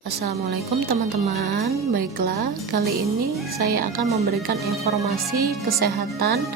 Assalamualaikum teman-teman. Baiklah, kali ini saya akan memberikan informasi kesehatan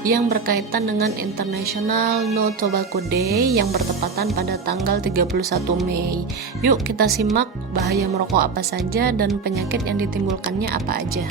yang berkaitan dengan International No Tobacco Day yang bertepatan pada tanggal 31 Mei. Yuk kita simak bahaya merokok apa saja dan penyakit yang ditimbulkannya apa aja.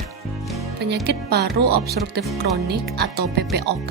Penyakit paru obstruktif kronik atau PPOK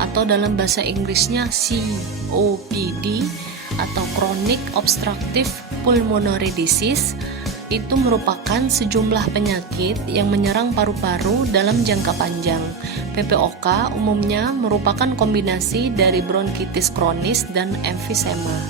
atau dalam bahasa Inggrisnya COPD atau Chronic Obstructive Pulmonary Disease itu merupakan sejumlah penyakit yang menyerang paru-paru dalam jangka panjang. PPOK umumnya merupakan kombinasi dari bronkitis kronis dan emfisema.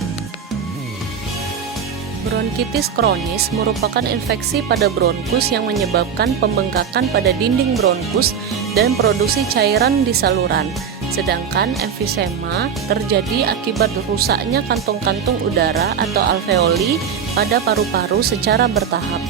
Bronkitis kronis merupakan infeksi pada bronkus yang menyebabkan pembengkakan pada dinding bronkus dan produksi cairan di saluran. Sedangkan emfisema terjadi akibat rusaknya kantung-kantung udara atau alveoli pada paru-paru secara bertahap.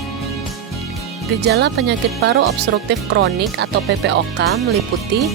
Gejala penyakit paru obstruktif kronik atau PPOK meliputi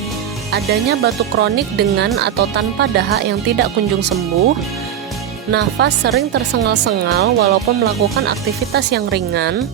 adanya batuk kronik dengan atau tanpa dahak yang tidak kunjung sembuh, nafas sering tersengal-sengal walaupun melakukan aktivitas yang ringan,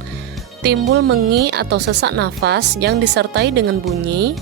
timbul mengi atau sesak nafas yang disertai dengan bunyi,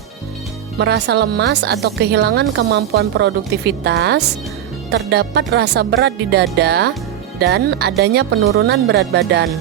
merasa lemas atau kehilangan kemampuan produktivitas, terdapat rasa berat di dada, dan adanya penurunan berat badan.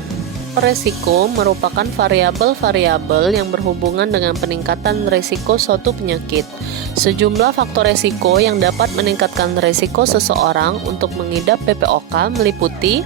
Resiko merupakan variabel-variabel yang berhubungan dengan peningkatan resiko suatu penyakit. Sejumlah faktor resiko yang dapat meningkatkan resiko seseorang untuk mengidap PPOK meliputi: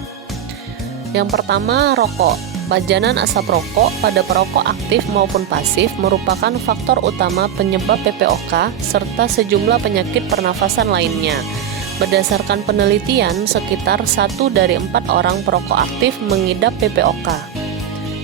yang pertama, rokok. Pajanan asap rokok pada perokok aktif maupun pasif merupakan faktor utama penyebab PPOK serta sejumlah penyakit pernafasan lainnya. Berdasarkan penelitian, sekitar 1 dari 4 orang perokok aktif mengidap PPOK.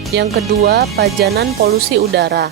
Yang kedua, pajanan polusi udara.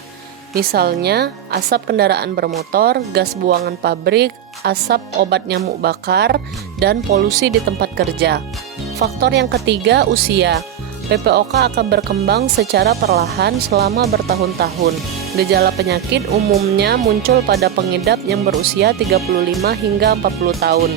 Misalnya, asap kendaraan bermotor, gas buangan pabrik, asap obat nyamuk bakar, dan polusi di tempat kerja. Faktor yang ketiga, usia. PPOK akan berkembang secara perlahan selama bertahun-tahun. Gejala penyakit umumnya muncul pada pengidap yang berusia 35 hingga 40 tahun.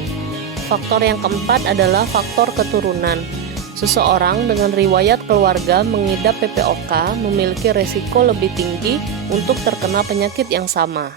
Faktor yang keempat adalah faktor keturunan. Seseorang dengan riwayat keluarga mengidap PPOK memiliki resiko lebih tinggi untuk terkena penyakit yang sama.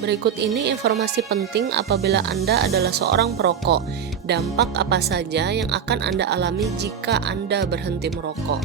Berikut ini informasi penting apabila Anda adalah seorang perokok. Dampak apa saja yang akan Anda alami jika Anda berhenti merokok?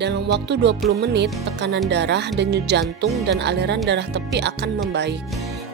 Dalam waktu 20 menit, tekanan darah, denyut jantung, dan aliran darah tepi akan membaik.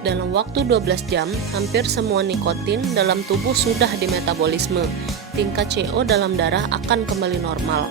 Dalam waktu 12 jam, hampir semua nikotin dalam tubuh sudah dimetabolisme. Tingkat CO dalam darah akan kembali normal.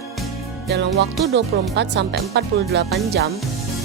Dalam waktu 24-48 jam,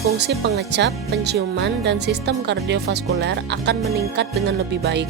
fungsi pengecap, penciuman, dan sistem kardiovaskuler akan meningkat dengan lebih baik.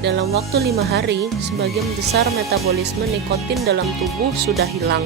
Dalam waktu 5 hari, sebagian besar metabolisme nikotin dalam tubuh sudah hilang.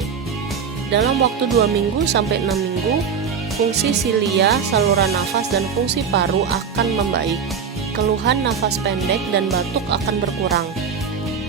Dalam waktu 2 minggu sampai 6 minggu, fungsi silia, saluran nafas, dan fungsi paru akan membaik. Keluhan nafas pendek dan batuk akan berkurang.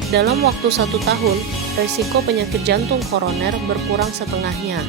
Dalam waktu 1 tahun, resiko penyakit jantung koroner berkurang setengahnya.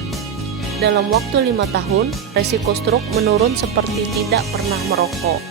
Dalam waktu 5 tahun, resiko stroke menurun seperti tidak pernah merokok.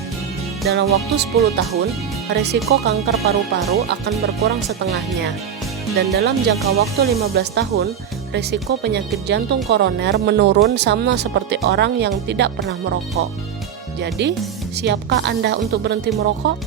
Dalam waktu 10 tahun, resiko kanker paru-paru akan berkurang setengahnya. Dan dalam jangka waktu 15 tahun, resiko penyakit jantung koroner menurun sama seperti orang yang tidak pernah merokok. Jadi, siapkah Anda untuk berhenti merokok?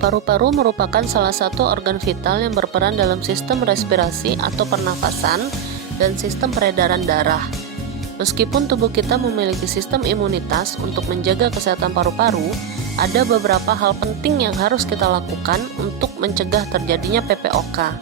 Paru-paru merupakan salah satu organ vital yang berperan dalam sistem respirasi atau pernafasan dan sistem peredaran darah. Meskipun tubuh kita memiliki sistem imunitas untuk menjaga kesehatan paru-paru, ada beberapa hal penting yang harus kita lakukan untuk mencegah terjadinya PPOK.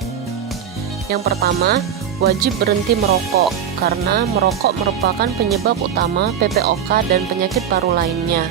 Yang pertama, wajib berhenti merokok, karena merokok merupakan penyebab utama PPOK dan penyakit paru lainnya.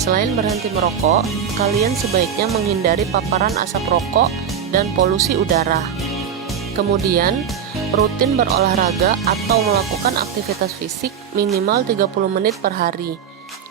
Selain berhenti merokok, kalian sebaiknya menghindari paparan asap rokok dan polusi udara. Kemudian, rutin berolahraga atau melakukan aktivitas fisik minimal 30 menit per hari.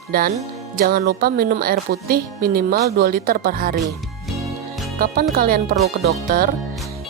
Dan jangan lupa minum air putih minimal 2 liter per hari. Kapan kalian perlu ke dokter?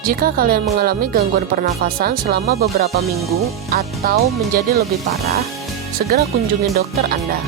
Jika kalian mengalami gangguan pernafasan selama beberapa minggu atau menjadi lebih parah, segera kunjungi dokter Anda.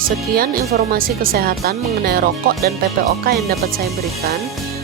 Sekian informasi kesehatan mengenai rokok dan PPOK yang dapat saya berikan.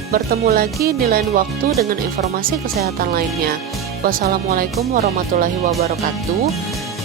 Bertemu lagi di lain waktu dengan informasi kesehatan lainnya. Wassalamualaikum warahmatullahi wabarakatuh.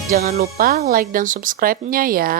Jangan lupa like dan subscribe-nya ya.